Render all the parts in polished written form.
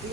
I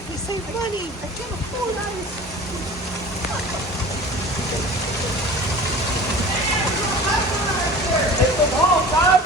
can save money. I can't afford ice. It's the ball, Todd.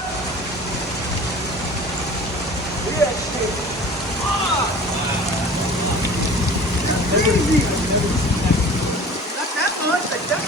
Look at that shit. Crazy. Not that much, like that.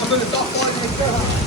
I'm gonna stop falling in the car.